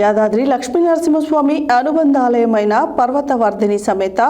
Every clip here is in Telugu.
యాదాద్రి లక్ష్మీనరసింహస్వామి అనుబంధాలయమైన పర్వతవర్ధిని సమేత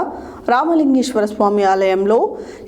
రామలింగేశ్వర స్వామి ఆలయంలో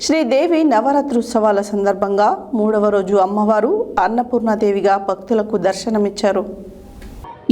శ్రీదేవి నవరాత్రోత్సవాల సందర్భంగా 3వ రోజు అమ్మవారు అన్నపూర్ణాదేవిగా భక్తులకు దర్శనమిచ్చారు.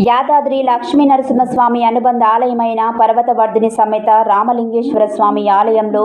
యాదాద్రి లక్ష్మీనరసింహస్వామి అనుబంధ ఆలయమైన పర్వతవర్ధిని సమేత రామలింగేశ్వర స్వామి ఆలయంలో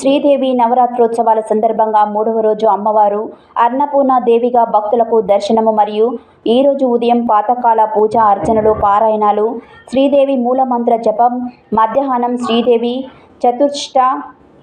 శ్రీదేవి నవరాత్రోత్సవాల సందర్భంగా 3వ రోజు అమ్మవారు అన్నపూర్ణాదేవిగా భక్తులకు దర్శనము మరియు ఈరోజు ఉదయం పాతకాల పూజ అర్చనలు పారాయణాలు శ్రీదేవి మూలమంత్ర జపం మధ్యాహ్నం శ్రీదేవి చతుర్ష్ట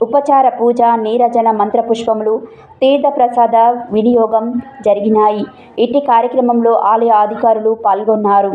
ఉపచార పూజ నీరజన మంత్రపుష్పములు తీర్థప్రసాద వినియోగం జరిగినాయి. ఇట్టి కార్యక్రమంలో ఆలయ అధికారులు పాల్గొన్నారు.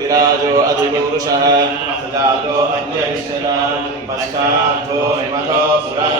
विराजो अधिपुरुषः सजातो अद्यैश्वरां पश्चाद्धो हिमतो पुरः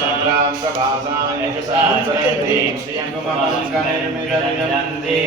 संग्रामप्रभासां यशसांसयन्ति श्रियङ्गुमङ्गनिर्मिदन्ते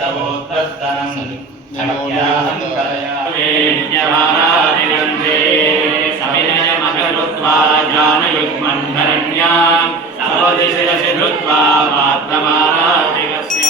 तमोत्तरं नमोऽहं करयामि यमानादिनन्दे समिनयमकरुत्वा ज्ञानयुग्मन्धरण्यां सवदिशिरसि धृत्वा वात्तमानादिकस्य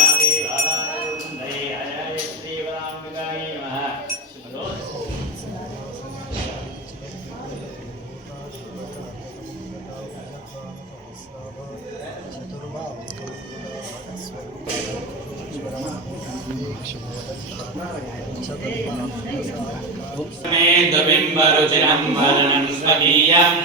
मेदबिम्बरुचिरं वर्णं स्वकीयम्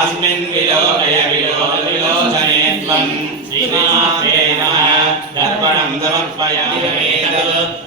अस्मिन् विलोकय विलोचने त्वं श्रीमाते नमः दर्पणं समर्पयामि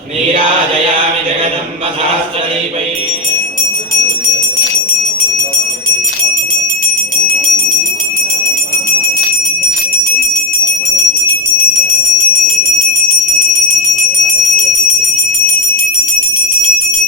नीराजयामि जगदम्ब सहस्रदीपैः